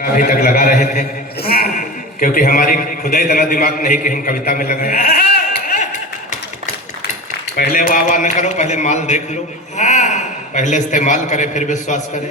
अभी तक लगा रहे थे क्योंकि हमारी खुदा इतना दिमाग नहीं कि हम कविता में लगाए। पहले वाह वाह न करो, पहले माल देख लो, पहले इस्तेमाल करें फिर विश्वास करें।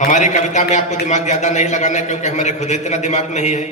हमारी कविता में आपको दिमाग ज्यादा नहीं लगाना क्योंकि हमारे खुद इतना दिमाग नहीं है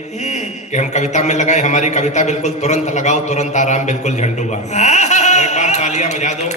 कि हम कविता में लगाएं। हमारी कविता बिल्कुल तुरंत लगाओ तुरंत आराम, बिल्कुल झंडूबा। एक बार तालियां बजा दो।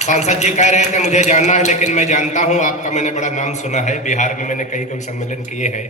सांसद जी कह रहे थे मुझे जानना है, लेकिन मैं जानता हूं आपका, मैंने बड़ा नाम सुना है, बिहार में मैंने कई कवि सम्मेलन किए हैं।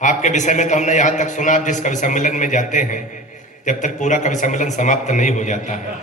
आपके विषय में तो हमने यहाँ तक सुना, आप जिस कवि सम्मेलन में जाते हैं जब तक पूरा कवि सम्मेलन समाप्त नहीं हो जाता है,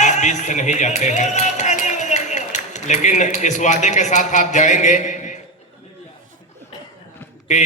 आप बीच से नहीं जाते हैं। लेकिन इस वादे के साथ आप जाएंगे कि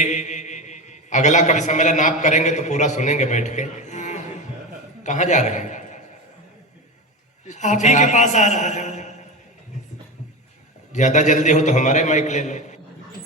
अगला कवि सम्मेलन आप करेंगे तो पूरा सुनेंगे बैठ के। कहाँ जा रहे हैं? आप ही के पास आ रहा है। ज्यादा जल्दी हो तो हमारे माइक ले लो।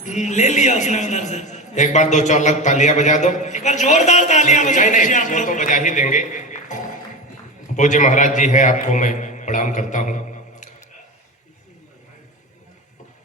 ले लिया उसने उधर से। एक बार दो चार लाख तालियां बजा दो। एक बार जोरदार तालियां बजा दीजिए आप वो लोग। तो बजा ही देंगे। पूज्य महाराज जी हैं, आपको मैं प्रणाम करता हूँ।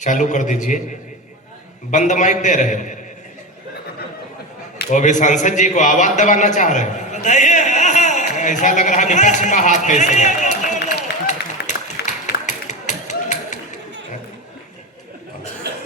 चालू कर दीजिए। बंद माइक दे रहे हो, वो भी सांसद जी को आवाज दबाना चाह रहे हैं। बताइए। ऐसा लग रहा है विपक्ष का हाथ है इसमें।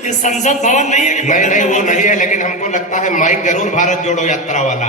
ये संसद भवन नहीं है कि नहीं नहीं, वो नहीं है, लेकिन हमको लगता है माइक जरूर भारत जोड़ो यात्रा वाला।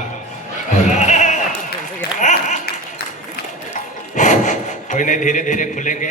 कोई नहीं, धीरे धीरे खुलेंगे।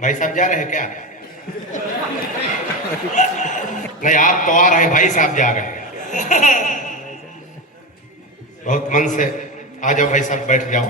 भाई साहब जा रहे हैं क्या? नहीं, आप तो आ रहे हैं, भाई साहब जा रहे हैं। बहुत मन से आ जाओ भाई साहब, बैठ जाओ।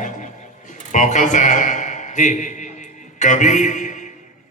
बौखल साहब जी,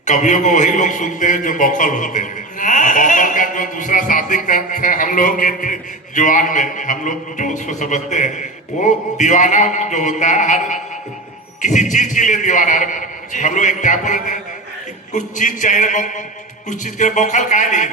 कवियों को वही लोग सुनते हैं जो बौखल होते हैं। बौखल का जो दूसरा शाब्दिक अर्थ है हम लोग के जुबान में, हम लोग जो उसको समझते हैं, वो दीवाना जो होता है, हर किसी चीज के लिए दीवाना। हम लोग एक क्या बोलते हैं कि कुछ चीज चाहिए, कुछ चीज के बौखल काहे नहीं,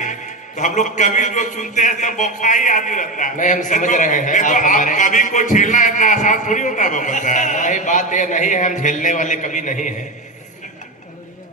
तो हम लोग कवि जो सुनते हैं सब बौखा ही आदमी रहता है। नहीं, हम समझ रहे हैं। तो आप कवि को झेलना इतना आसान थोड़ी होता है बौखल साहब। नहीं, बात ये नहीं है, हम झेलने वाले कवि नहीं हैं,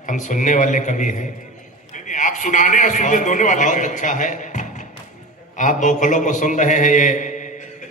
हम सुनने वाले कवि हैं। आप सुनाने और सुनने दोनों वाले बहुत अच्छा है, आप बौखलों को सुन रहे हैं, ये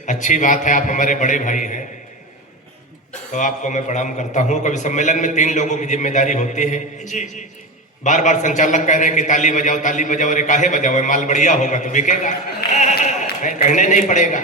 अच्छी बात है। आप हमारे बड़े भाई हैं, तो आपको मैं प्रणाम करता हूँ। कवि सम्मेलन में 3 लोगों की जिम्मेदारी होती है। बार बार संचालक कह रहे हैं कि ताली बजाओ ताली बजाओ। अरे काहे बजाओ? माल बढ़िया होगा तो बिकेगा, कहने नहीं पड़ेगा।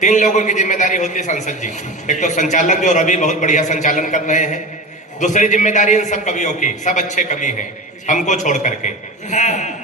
3 लोगों की जिम्मेदारी होती है सांसद जी। एक तो संचालक जो रवि बहुत बढ़िया संचालन कर रहे हैं। दूसरी जिम्मेदारी इन सब कवियों की, सब अच्छे कवि हैं हमको छोड़ करके,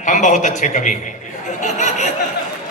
हम बहुत अच्छे कवि हैं।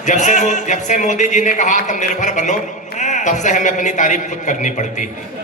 जब से मोदी जी ने कहा आत्मनिर्भर बनो, तब से हमें अपनी तारीफ खुद करनी पड़ती है।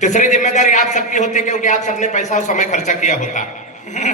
तीसरी जिम्मेदारी आप सबकी होती है क्योंकि आप सबने पैसा और समय खर्चा किया होता।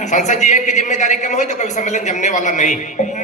संसद जी एक की जिम्मेदारी कम हो तो कवि सम्मेलन जमने वाला नहीं।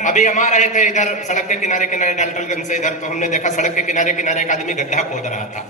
अभी हम आ रहे थे इधर सड़क के किनारे किनारे डाल्टनगंज से इधर, तो हमने देखा सड़क के किनारे किनारे एक आदमी गड्ढा खोद रहा था,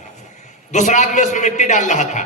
दूसरा आदमी उसमें मिट्टी डाल रहा था।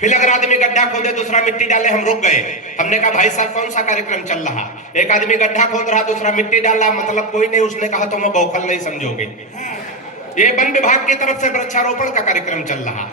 फिर अगर आदमी गड्ढा खोदे दूसरा मिट्टी डाले, हम रुक गए। हमने कहा भाई साहब कौन सा कार्यक्रम चल रहा? एक आदमी गड्ढा खोद रहा, दूसरा मिट्टी डाल रहा, मतलब कोई नहीं। उसने कहा तुम बौखल नहीं समझोगे, ये वन विभाग की तरफ से वृक्षारोपण का कार्यक्रम चल रहा।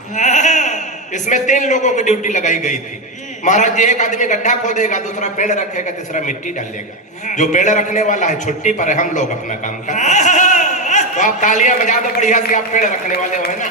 इसमें 3 लोगों की ड्यूटी लगाई गई थी। महाराज जी, एक आदमी गड्ढा खोदेगा, दूसरा पेड़ रखेगा, तीसरा मिट्टी डालेगा। जो पेड़ रखने वाला है छुट्टी पर है, हम लोग अपना काम करते हैं। तो आप तालियां बजा दो बढ़िया से, आप पेड़ रखने वाले हो, है ना?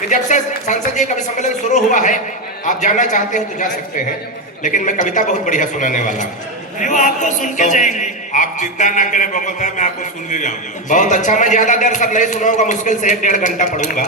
कि जब से सांसद जी कवि सम्मेलन शुरू हुआ है, आप जाना चाहते हो तो जा सकते हैं, लेकिन मैं कविता बहुत बढ़िया सुनाने वाला हूँ। वो आपको सुन के जाएंगे। आप चिंता ना करें बौखल साहब, मैं आपको सुन के जाऊंगा। बहुत अच्छा, मैं ज्यादा देर सब नहीं सुनाऊंगा, मुश्किल से 1-1.5 घंटा पढ़ूंगा।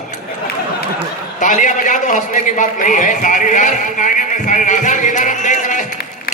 तालियां बजा दो, हंसने की बात नहीं है। सारी रात सुनाएंगे, मैं सारी रात इधर हम देख रहे हैं।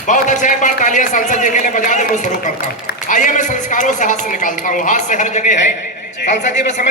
बहुत अच्छा, एक बार तालियां सांसद जी के लिए बजा दो, मैं शुरू करता हूँ। आइए मैं संस्कारों से हाथ से निकालता हूँ, हाथ से हर जगह है। सांसद जी मैं समझ